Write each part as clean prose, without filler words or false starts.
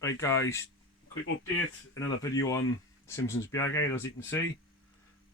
Right guys, quick update, another video on Simpsons Maygay, as you can see.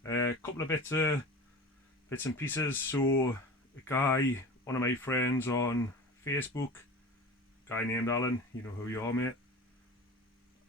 A couple of bits and pieces. So a guy, one of my friends on Facebook, a guy named Alan, you know who you are mate,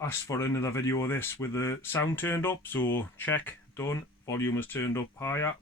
asked for another video of this with the sound turned up, so check, done, volume is turned up higher.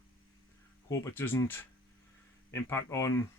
Hope it doesn't impact on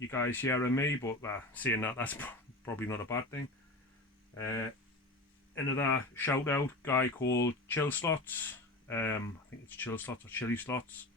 you guys hearing me, but saying that, that's probably not a bad thing. Another shout out, guy called Chill Slots, I think it's Chill Slots or Chili Slots.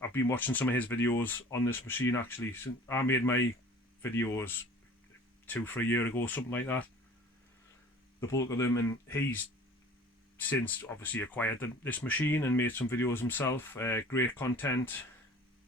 I've been watching some of his videos on this machine actually. I made my videos 2-3 years ago, something like that, the bulk of them, and he's since obviously acquired this machine and made some videos himself. Great content,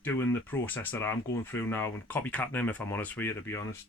doing the process that I'm going through now and copycatting him, if I'm honest with you, to be honest.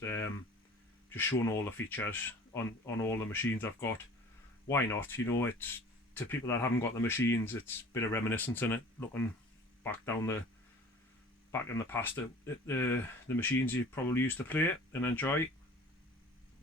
Just showing all the features on all the machines I've got. Why not? You know, it's to people that haven't got the machines, it's a bit of reminiscence in it, looking back in the past at the machines you probably used to play and enjoy.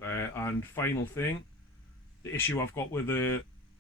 And final thing, the issue I've got with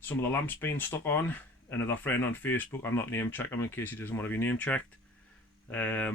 some of the lamps being stuck on. Another friend on Facebook, I'm not name checking him in case he doesn't want to be name checked. Yeah,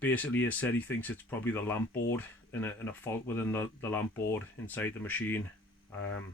basically he said he thinks it's probably the lamp board and a fault within the lamp board inside the machine.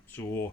So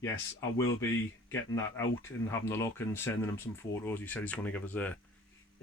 yes, I will be getting that out and having a look and sending him some photos. He said he's going to give us a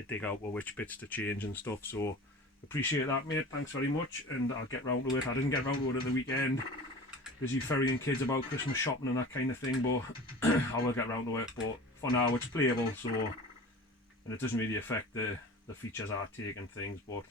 dig out with which bits to change and stuff, so appreciate that mate, thanks very much, and I'll get round to it. I didn't get round to it at the weekend, busy ferrying kids about Christmas shopping and that kind of thing, but I will get round to it. But for now it's playable, so, and it doesn't really affect the features I take and things, but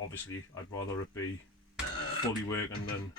obviously I'd rather it be fully working than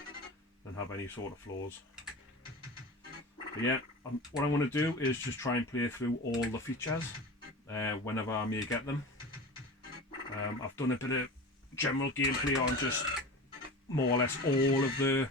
have any sort of flaws. But yeah, what I want to do is just try and play through all the features whenever I may get them. I've done a bit of general gameplay on just more or less all of the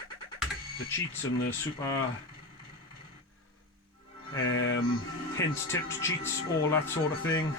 cheats and the super hints, tips, cheats, all that sort of thing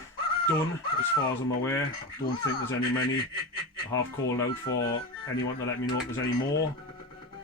done as far as I'm aware. I don't think there's many. I have called out for anyone to let me know if there's any more.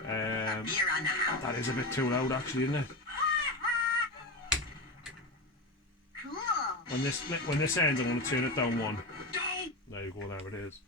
That is a bit too loud actually, isn't it? When this ends, I'm going to turn it down one. There you go, there it is.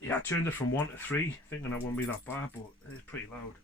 Yeah, I turned it from 1 to 3, thinking that wouldn't be that bad, but it's pretty loud.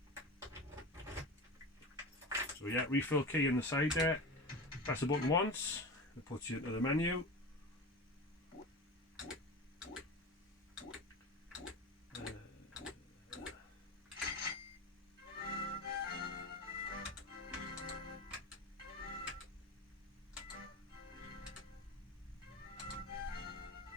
So yeah, refill key on the side there. Press the button once, it puts you into the menu.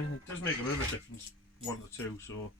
It does make a bit of a difference, 1 to 2, so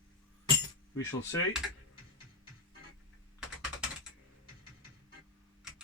we shall see.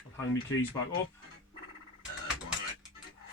I'll hang my keys back up.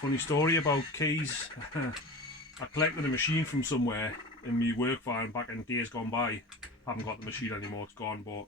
Funny story about keys. I collected a machine from somewhere in my work van back in days gone by. Haven't got the machine anymore, it's gone, but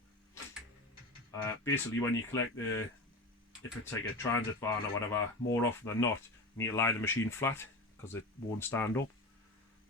basically when you collect if it's like a transit van or whatever, more often than not you need to lie the machine flat because it won't stand up.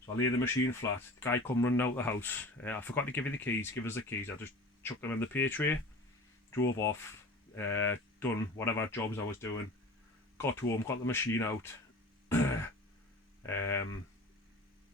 So I lay the machine flat. The guy come running out the house. I forgot to give you the keys. Give us the keys. I just chucked them in the pay tray. Drove off. Done whatever jobs I was doing. Got home. Got the machine out.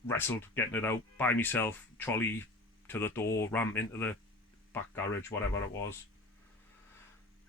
Wrestled getting it out by myself. Trolley to the door. Ramp into the back garage. Whatever it was.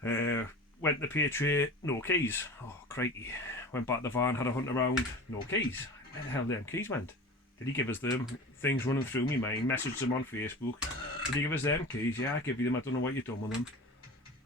Went to the pay tray. No keys. Oh crikey. Went back to the van. Had a hunt around. No keys. Where the hell them keys went? Did he give us them? Things running through me mind. Messaged him on Facebook. Did he give us them keys? Yeah, I give you them. I don't know what you've done with them.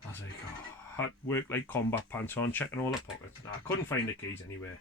I was like, oh, had work like combat pants on, checking all the pockets. Nah, I couldn't find the keys anywhere.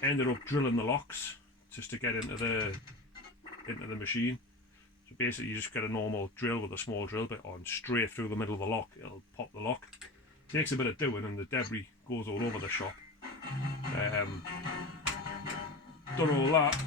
Ended up drilling the locks just to get into the machine. So basically, you just get a normal drill with a small drill bit on, straight through the middle of the lock. It'll pop the lock. Takes a bit of doing, and the debris goes all over the shop. Done all that.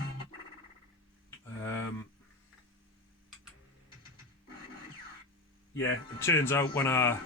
Yeah, it turns out when I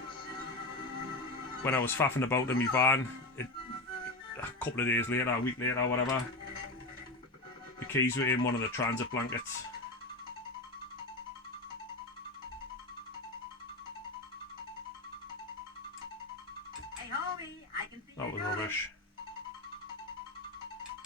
was faffing about in my van, a couple of days later, a week later, whatever, The keys were in one of the transit blankets. Hey, homie, I can see That was your doodle. rubbish.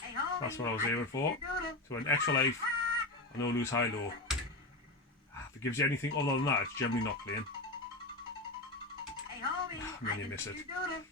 Hey, homie, That's what I was can aiming see for. your doodle. So an extra life, I no lose high low. If it gives you anything other than that, it's generally not playing. Hey, homie, And then I you can miss see it. your doodle.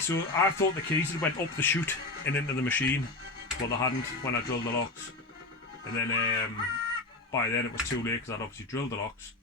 So I thought the keys had went up the chute and into the machine, but they hadn't when I drilled the locks. And then by then it was too late because I'd obviously drilled the locks.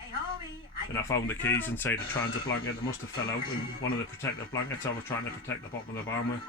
Hey, homie, And I found the keys inside the transit blanket. They must have fell out in one of the protective blankets I was trying to protect the bottom of the van with.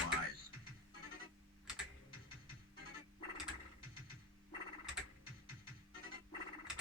Wise.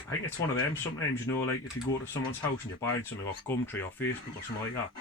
I think it's one of them sometimes, you know, like if you go to someone's house and you're buying something off Gumtree or Facebook or something like that,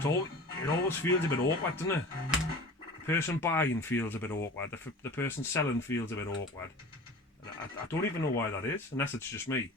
it always feels a bit awkward, doesn't it? The person buying feels a bit awkward, the person selling feels a bit awkward. And I don't even know why that is, unless it's just me.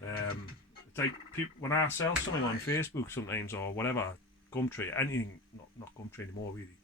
It's like when I sell something on Facebook sometimes or whatever, Gumtree, anything, not Gumtree anymore really,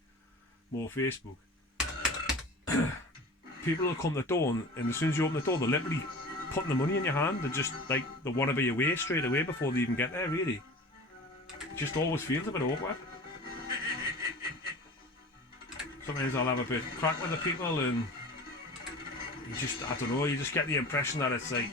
more Facebook, people will come to the door and as soon as you open the door, they're literally putting the money in your hand. They're just like, they want to be away straight away before they even get there, really. It just always feels a bit awkward. Sometimes I'll have a bit of crack with the people and you just, I don't know, you just get the impression that it's like,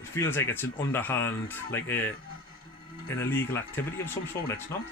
it feels like it's an underhand, like an illegal activity of some sort. It's not.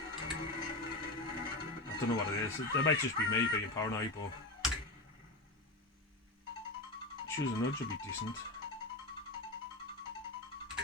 I don't know what it is. It might just be me being paranoid, but choose a nudge would be decent.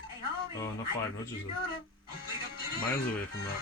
Hey, homie, Oh, not I 5 can nudges see your though. doodle. Miles away from that.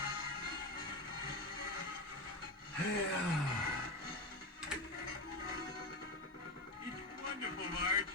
It's wonderful, Marge.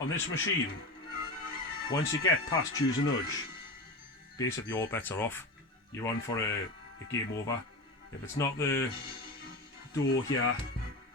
On this machine, once you get past choose a nudge, basically all bets are off. You're on for a game over. If it's not the door here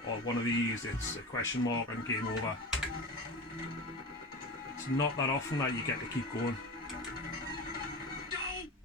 or one of these, it's a question mark and game over. It's not that often that you get to keep going.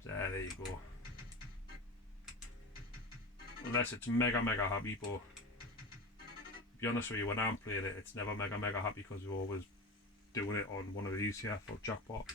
There you go. Unless it's mega happy, but to be honest with you, when I'm playing it, it's never mega happy because we're always doing it on one of these here for jackpot.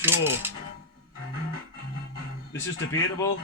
So, this is debatable.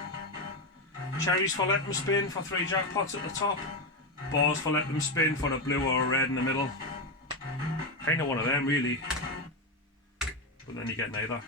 Cherries for let them spin for 3 jackpots at the top. Bars for let them spin for a blue or a red in the middle. Kind of one of them really. But then you get neither.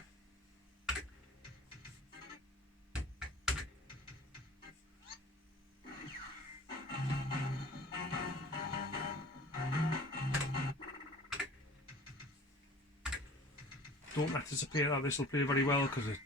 Don't anticipate that this will play very well because it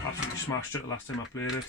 absolutely smashed it the last time I played it.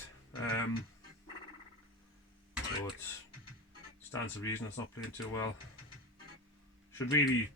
So it stands to reason it's not playing too well. Should really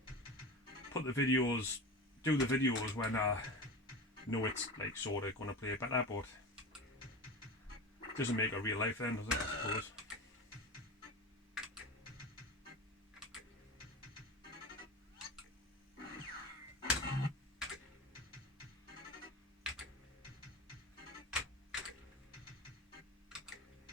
put the videos, do the videos when I know it's like sort of going to play better, but it doesn't make a real life then, does it, I suppose.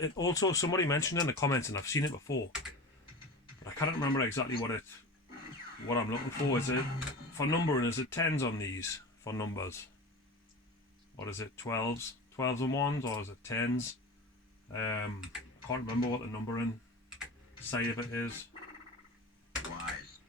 It also, somebody mentioned in the comments, and I've seen it before, but I can't remember exactly what I'm looking for. Is it for numbering? Is it 10s on these for numbers? What is it? 12s and 1s, or is it 10s? I can't remember what the numbering side of it is. Wise.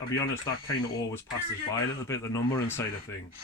I'll be honest, that kind of always passes by a little bit, the numbering side of things.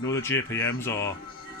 Know the JPMs or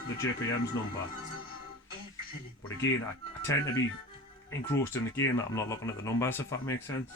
the JPM's number. Excellent. But again, I tend to be engrossed in the game that I'm not looking at the numbers, if that makes sense.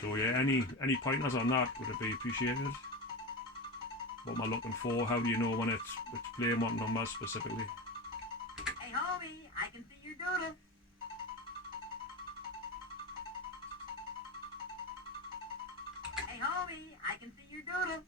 So yeah, any pointers on that would be appreciated. What am I looking for? How do you know when it's playing what numbers specifically? Hey, homie, I can see your doodle. Hey, homie, I can see your doodle.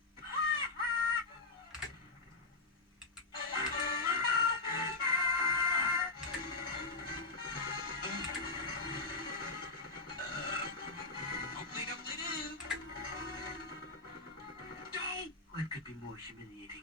What could be more humiliating?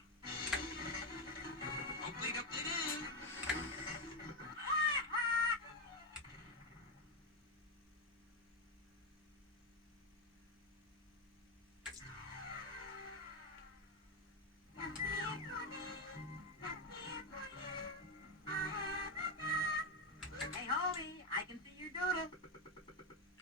Hey, homie, I can see your doodle.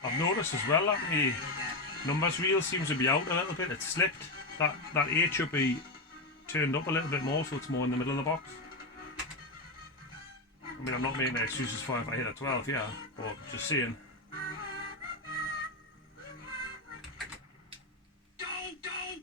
I've noticed as well that the numbers wheel seems to be out a little bit. It's slipped. That 8 should be turned up a little bit more so it's more in the middle of the box. I mean, I'm not making excuses for if I hit a 12, yeah, but just saying.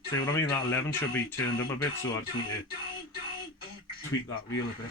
See what I mean? That 11 should be turned up a bit, so I just need to tweak that wheel a bit.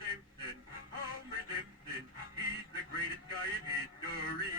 Simpson, Homer Simpson, he's the greatest guy in history.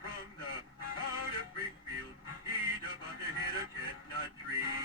From the town of Springfield, he's about to hit a chestnut tree.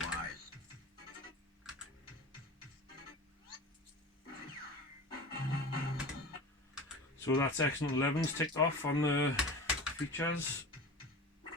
Wise. So that's excellent 11's ticked off on the features. I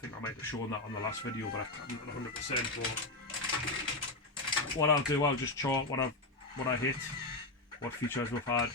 think I might have shown that on the last video, but I can't 100%. But what I'll do, I'll just chart what I hit, what features we've had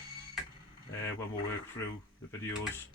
when we work through the videos.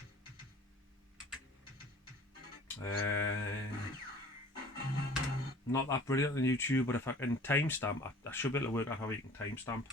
Not that brilliant on YouTube, but if I can timestamp, I should be able to work out how you can timestamp.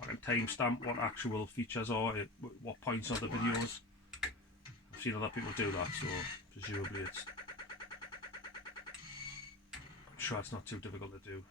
I can timestamp what actual features are, at what points of the videos. I've seen other people do that, so presumably I'm sure it's not too difficult to do.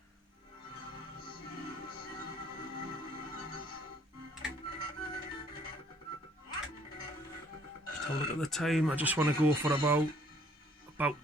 Just have a look at the time. I just want to go for about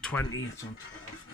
20. It's on 12.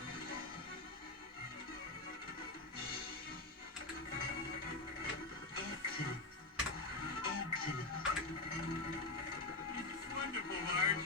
Wonderful, Marge.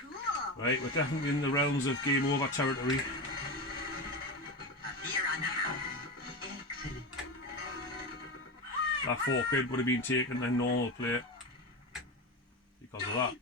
Cool. Right, we're definitely in the realms of game over territory. A beer on the house. Excellent. That £4 would have been taken in normal play because of that.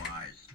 Wise.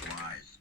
Wise.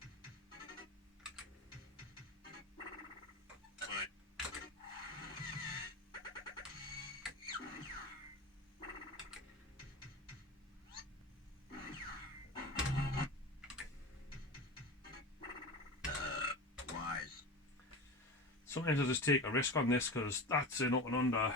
Wise. Sometimes I just take a risk on this because that's an up and under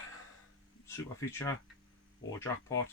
super feature or jackpot.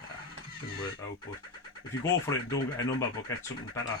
Yeah, didn't work out, but if you go for it and don't get a number but get something better,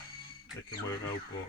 it can work out. But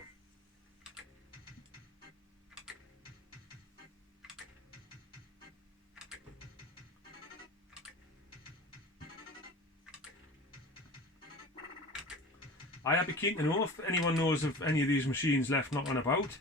I'd be keen to know if anyone knows of any of these machines left knocking about.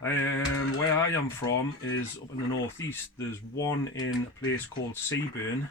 Where I am from is up in the northeast. There's one in a place called Seaburn,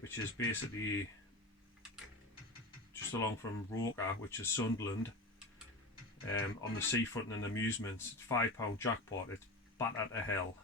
which is basically just along from Roker, which is Sunderland, on the seafront and amusements. It's £5 jackpot. It's battered to hell.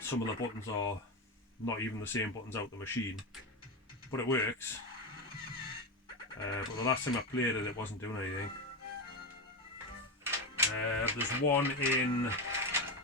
Some of the buttons are not even the same buttons out the machine, but it works. But the last time I played it, it wasn't doing anything. There's one in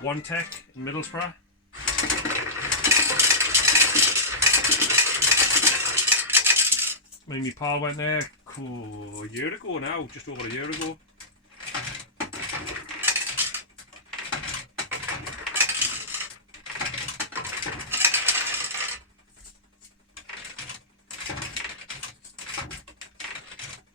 One Tech in Middlesbrough. My pal went there a year ago now, just over a year ago.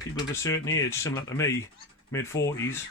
People of a certain age, similar to me, mid-40s,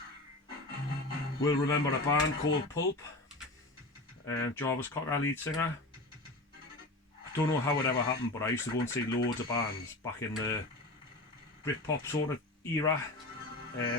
will remember a band called Pulp. Jarvis Cocker, lead singer. I don't know how it ever happened, but I used to go and see loads of bands back in the Britpop sort of era,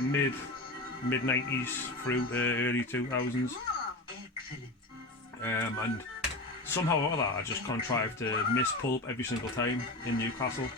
mid 90s through the early 2000s. And somehow or other, I just contrived to miss Pulp every single time in Newcastle.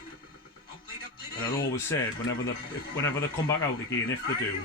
And I'd always said whenever they come back out again, if they do,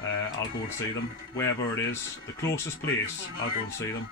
I'll go and see them wherever it is. The closest place, I'll go and see them.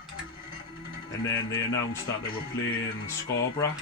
And then they announced that they were playing Scarborough,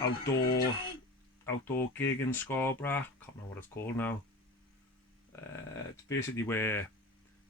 outdoor gig in Scarborough. Can't remember what it's called now. It's basically where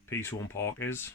Peace Home Park is.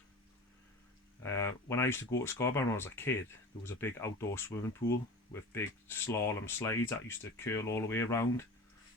When I used to go to Scarborough when I was a kid, there was a big outdoor swimming pool with big slalom slides that used to curl all the way around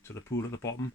to the pool at the bottom,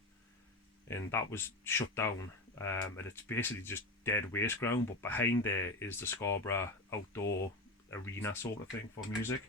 and that was shut down, and it's basically just dead waste ground, but behind there is the Scarborough outdoor arena sort of thing for music.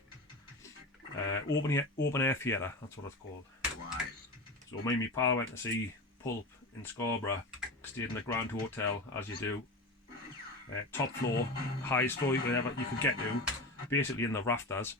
Open air theatre, that's what it's called. So me and my pal went to see Pulp in Scarborough, stayed in the Grand Hotel as you do, top floor, highest floor whatever you could get to, basically in the rafters.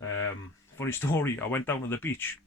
Funny story, I went down to the beach.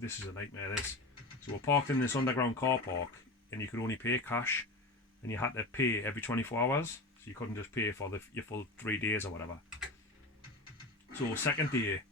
This is a nightmare, this. So we're parked in this underground car park, and you could only pay cash, and you had to pay every 24 hours, so you couldn't just pay for your full 3 days or whatever. So second day,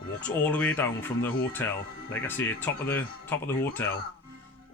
I walked all the way down from the hotel, like I say, top of the hotel,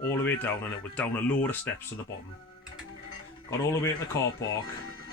all the way down, and it was down a load of steps to the bottom. Got all the way to the car park,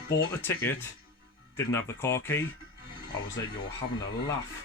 bought the ticket, didn't have the car key. I was like, you're having a laugh.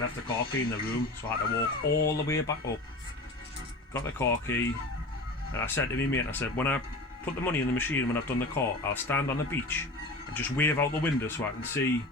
Left the car key in the room, so I had to walk all the way back up. Got the car key, and I said to me mate, I said, when I put the money in the machine, when I've done the car, I'll stand on the beach and just wave out the window so I can see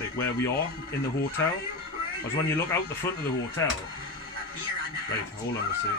like where we are in the hotel. Because when you look out the front of the hotel, right, hold on a sec.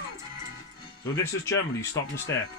So this is generally stop and step.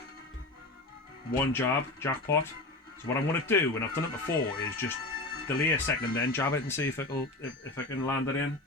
One jab, jackpot. So what I'm going to do, and I've done it before, is just delay a second, then jab it and see if I can land it in.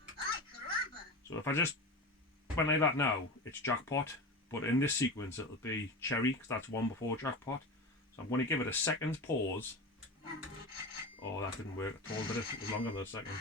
So if I just went like that now, it's jackpot, but in this sequence it'll be cherry, because that's one before jackpot. So I'm going to give it a second's pause. Oh, that didn't work at all, did it? It was longer than a second.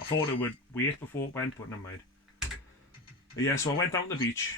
I thought it would wait before it went, but never mind. But yeah, so I went down to the beach,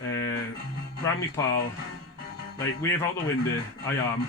ran me pal, right, wave out the window, I am.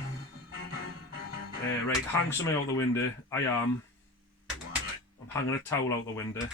Right, hang something out the window, I am. I'm hanging a towel out the window.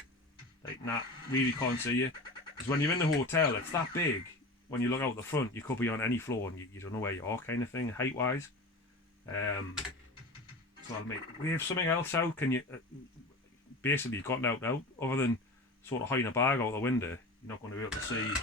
Like, nah, really can't see you. Because when you're in the hotel, it's that big. When you look out the front, you could be on any floor and you don't know where you are, kind of thing, height-wise. So I'll wave something else out. Can you... basically, you've got out, other than sort of hiding a bag out the window, you're not going to be able to see.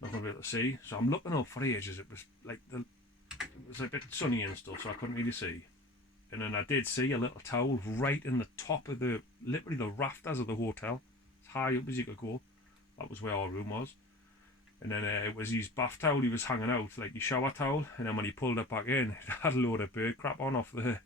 Not going to be able to see. So I'm looking up for ages. It was like it was a bit sunny and stuff, so I couldn't really see. And then I did see a little towel right in the top of literally the rafters of the hotel, as high up as you could go. That was where our room was. And then it was his bath towel he was hanging out, like his shower towel. And then when he pulled it back in, it had a load of bird crap on off the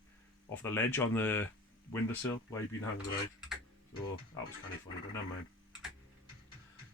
ledge on the windowsill where he'd been hanging out. So that was kind of funny, but never mind.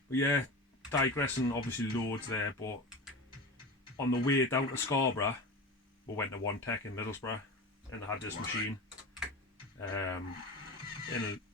But yeah, digressing, obviously loads there, but on the way down to Scarborough, we went to One Tech in Middlesbrough, and they had this machine.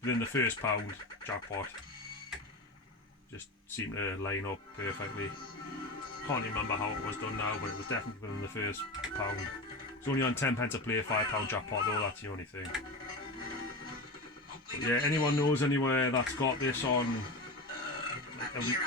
Within the first pound, jackpot. Just seemed to line up perfectly. Can't even remember how it was done now, but it was definitely within the first pound. It's only on 10 pence a play, £5 jackpot though, that's the only thing. But yeah, anyone knows anywhere that's got this on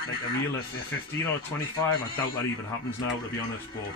like a reel of 15 or 25, I doubt that even happens now, to be honest, but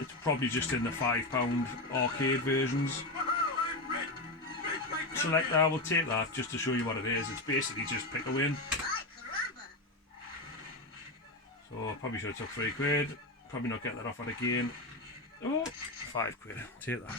it's probably just in the £5 arcade versions. selector, I will take that just to show you what it is. It's basically just pick a win. So probably should have took £3. Probably not getting that offer again. Oh, £5. Take that.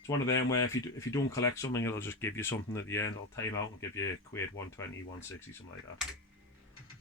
It's one of them where if you don't collect something, it'll just give you something at the end. It'll time out and give you £1, 120, 160, something like that.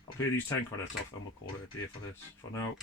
I'll pay these 10 credits off and we'll call it a day for this for now.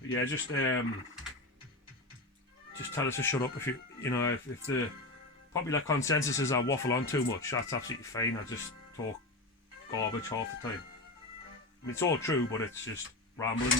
But yeah, just tell us to shut up if you know if the popular consensus is I waffle on too much. That's absolutely fine. I just talk garbage half the time. I mean, it's all true, but it's just rambling.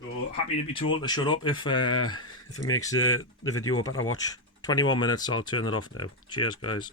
So happy to be told to shut up if it makes the video a better watch. 21 minutes. I'll turn it off now. Cheers, guys.